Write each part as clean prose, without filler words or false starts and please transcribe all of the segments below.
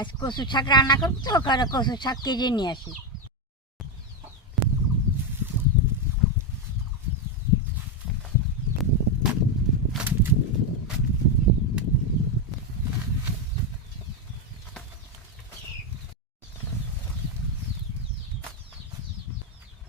আজ কচু শাক রান্না করবো তো ওখানে কচু শাক কেটে নিয়ে আসি।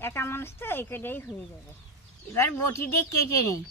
একা মানুষ তো এই কেটেই হয়ে যাবে। এবার বটি দিয়ে কেটে নেই।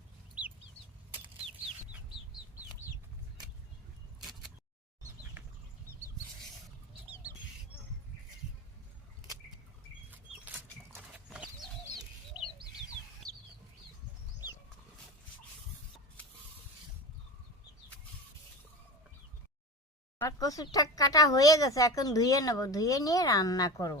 আর কচুর শাক কাটা হয়ে গেছে, এখন ধুয়ে নেবো, ধুয়ে নিয়ে রান্না করব।